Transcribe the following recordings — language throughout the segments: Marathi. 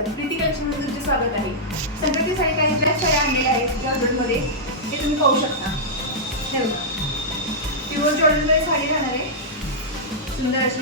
नमस्कार, प्रीती कलेक्शनमध्ये तुमचे स्वागत आहे. संक्रांती साडी काही ड्रेस साड्या आणलेल्या आहेत या ऑर्डरमध्ये, ते तुम्ही पाहू शकता. हे बघा, प्युअर जॉर्डनमध्ये साडी राहणार आहे, सुंदर अशी.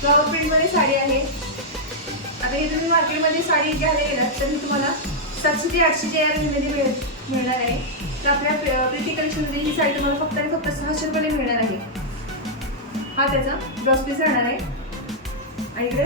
फ्लॉवर प्रिंटमध्ये साडी आहे. आता हे तुम्ही मार्केटमध्ये साडी घ्यायला गेलात तर तुम्हाला 700 ते 800 या रेंजमध्ये मिळणार आहे. तर आपल्या प्रीती कलेक्शनमध्ये ही साडी तुम्हाला फक्त आणि फक्त 600 रुपयाला मिळणार आहे. हा त्याचा ब्लाउज पीस राहणार आहे आणि इकडे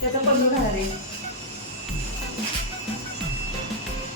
त्याचा पल्लू राहणार आहे.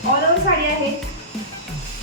ऑल ओव्हर साडी आहे,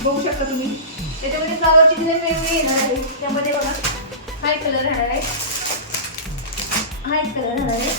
बघू शकता तुम्ही. त्याच्यामध्ये फ्लावरची डिझाईन वेगवेगळी येणार आहे. त्यामध्ये बघा, हा एक कलर राहणार आहे, हा एक कलर राहणार आहे,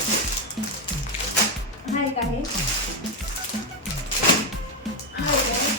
हा एक आहे, हा एक आहे,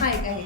हा एक आहे.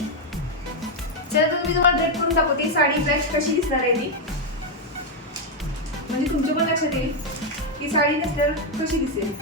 चला तर मी तुम्हाला ड्रेप करून दाखवते साडी ब्लॅक कशी दिसणार आहे ती, म्हणजे तुमच्या पण लक्षात येईल की साडी नेसल्यावर कशी दिसेल.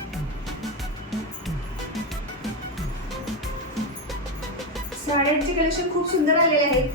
साड्यांचे कलेक्शन खूप सुंदर आलेले आहेत.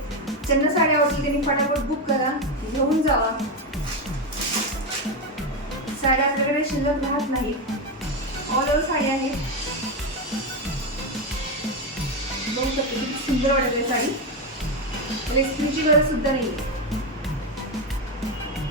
ज्यांना साड्या आवडतील त्यांनी फटाफट बुक करा, घेऊन जावा. साड्या आपल्याकडे शिल्लक राहत नाही. ऑल ओव्हर साडी आहे, बघू शकतो किती सुंदर वाटत आहे साडी. रेस्टिंगची गरज सुद्धा नाही.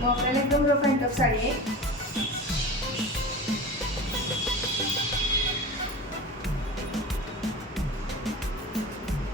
आपल्याला एकदम रफ अँड टफ साडी आहे.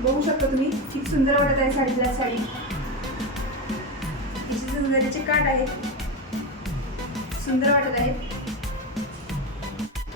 बघू शकता तुम्ही किती सुंदर वाटत आहे साडीला. साडी हिची सुंदरचे काठ आहेत, सुंदर वाटत आहे.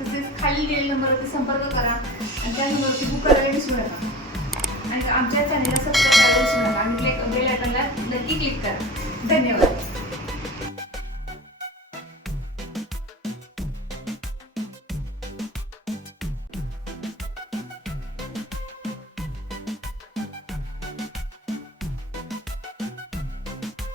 तसेच खाली दिलेल्या नंबरवरती संपर्क करा आणि त्या नंबरवरती बुक करायला विसरू नका. आणि आमच्या चॅनलला सबस्क्राईब करायला विसरू नका आणि बेल आयकॉनला नक्की क्लिक करा. धन्यवाद.